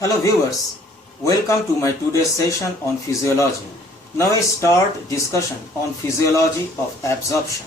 Hello viewers, welcome to my today's session on physiology. Now I start discussion on physiology of absorption.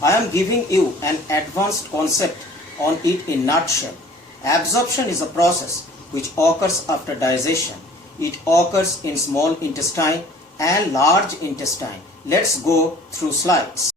I am giving you an advanced concept on it in nutshell. Absorption is a process which occurs after digestion. It occurs in small intestine and large intestine. Let's go through slides.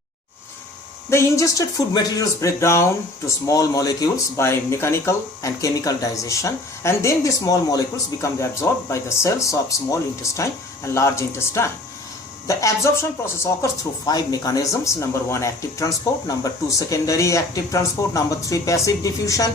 The ingested food materials break down to small molecules by mechanical and chemical digestion, and then the small molecules become absorbed by the cells of small intestine and large intestine. The absorption process occurs through 5 mechanisms. Number 1, active transport. Number 2, secondary active transport. Number 3, passive diffusion.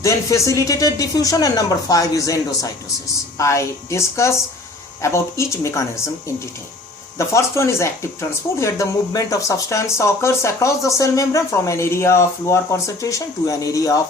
Then facilitated diffusion, and number 5 is endocytosis. I discuss about each mechanism in detail. The first one is active transport. Here the movement of substance occurs across the cell membrane from an area of lower concentration to an area of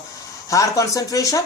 higher concentration.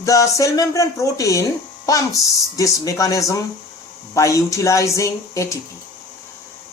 The cell membrane protein pumps this mechanism by utilizing ATP.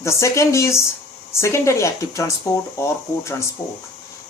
The second is secondary active transport or co-transport.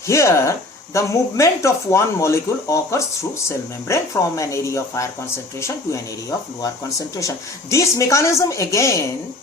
Here the movement of one molecule occurs through cell membrane from an area of higher concentration to an area of lower concentration. This mechanism again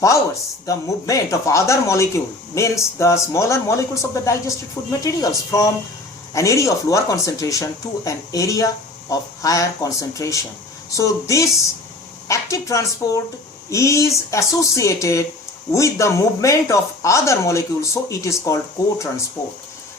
powers the movement of other molecule, means the smaller molecules of the digested food materials from an area of lower concentration to an area of higher concentration. So this active transport is associated with the movement of other molecules, so it is called co-transport.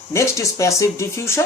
Next is passive diffusion.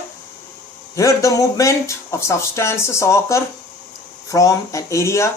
Here the movement of substances occur from an area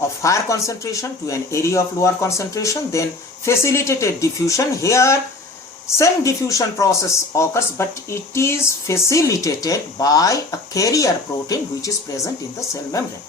of higher concentration to an area of lower concentration. Then facilitated diffusion. Here same diffusion process occurs, but it is facilitated by a carrier protein which is present in the cell membrane.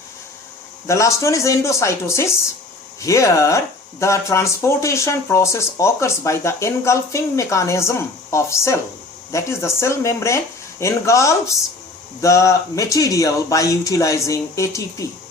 The last one is endocytosis. Here the transportation process occurs by the engulfing mechanism of cell. That is, the cell membrane engulfs the material by utilizing ATP.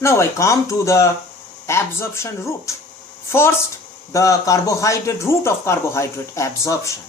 Now I come to the absorption route. First, the carbohydrate route of carbohydrate absorption.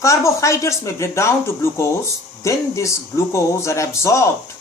Carbohydrates may break down to glucose, then this glucose are absorbed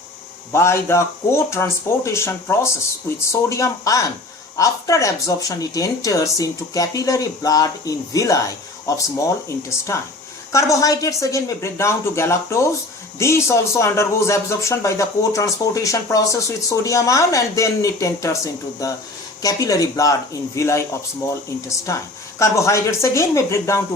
by the co-transportation process with sodium ion. After absorption, it enters into capillary blood in villi of small intestine. Carbohydrates again may break down to galactose. This also undergoes absorption by the co-transportation process with sodium ion, and then it enters into the capillary blood in villi of small intestine. Carbohydrates again may break down to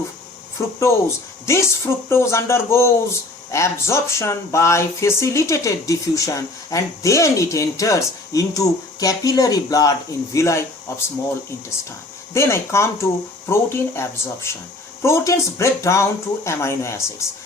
fructose. This fructose undergoes absorption by facilitated diffusion, and then it enters into capillary blood in villi of small intestine. Then I come to protein absorption. Proteins break down to amino acids.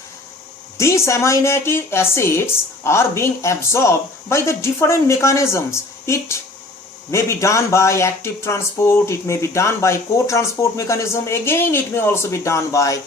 These amino acids are being absorbed by the different mechanisms. It may be done by active transport, it may be done by co-transport mechanism, again it may also be done by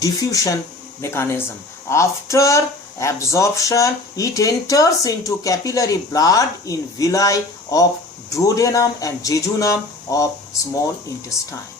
diffusion mechanism. After absorption, it enters into capillary blood in villi of duodenum and jejunum of small intestine.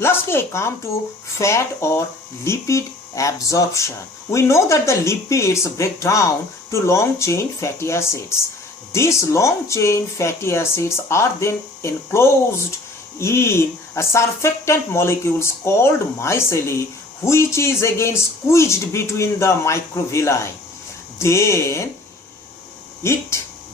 Lastly, I come to fat or lipid absorption. We know that the lipids break down to long chain fatty acids. These long chain fatty acids are then enclosed in a surfactant molecules called micelle, which is again squeezed between the microvilli. Then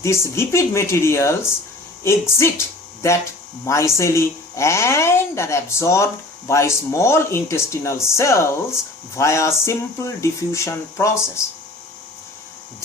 these lipid materials exit that micelle and are absorbed by small intestinal cells via simple diffusion process.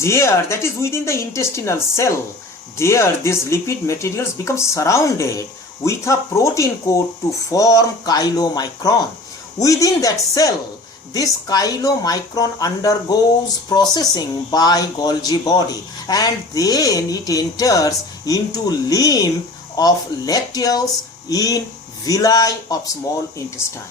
There, that is within the intestinal cell, there these lipid materials become surrounded with a protein coat to form chylomicron. Within that cell, this chylomicron undergoes processing by Golgi body, and then it enters into lymph of lacteals in villi of small intestine.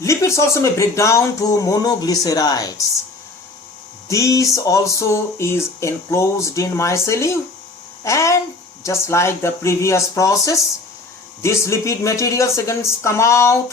Lipids also may break down to monoglycerides. This also is enclosed in micelle, and just like the previous process, these lipid materials again come out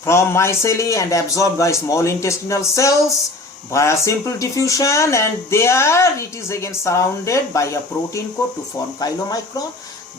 from micelle and absorbed by small intestinal cells. via simple diffusion, and there it is again surrounded by a protein coat to form chylomicron.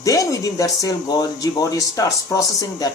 Then within that cell, Golgi body starts processing that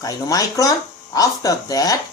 chylomicron. After that,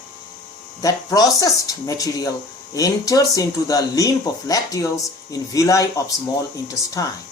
that processed material enters into the lymph of lacteals in villi of small intestine.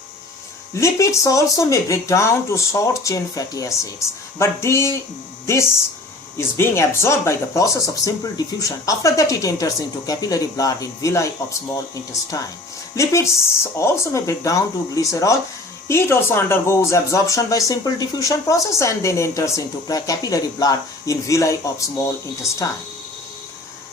Lipids also may break down to short chain fatty acids, but this is being absorbed by the process of simple diffusion. After that, it enters into capillary blood in villi of small intestine. Lipids also may break down to glycerol. It also undergoes absorption by simple diffusion process and then enters into capillary blood in villi of small intestine.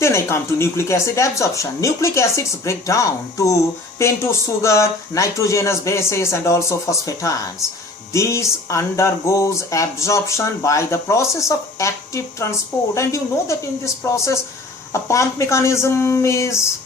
Then I come to nucleic acid absorption. Nucleic acids break down to pentose sugar, nitrogenous bases, and also phosphations. This undergoes absorption by the process of active transport, and you know that in this process a pump mechanism is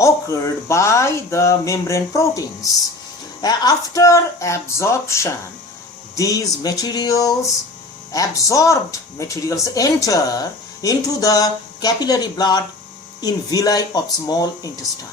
occurred by the membrane proteins. After absorption, these absorbed materials enter into the capillary blood in villi of small intestine.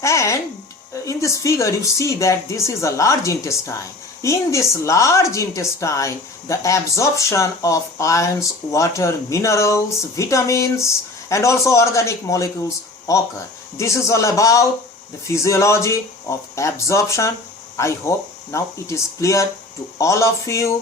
And in this figure you see that this is a large intestine. In this large intestine, the absorption of ions, water, minerals, vitamins, and also organic molecules occur. This is all about the physiology of absorption. I hope now it is clear to all of you.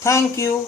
Thank you.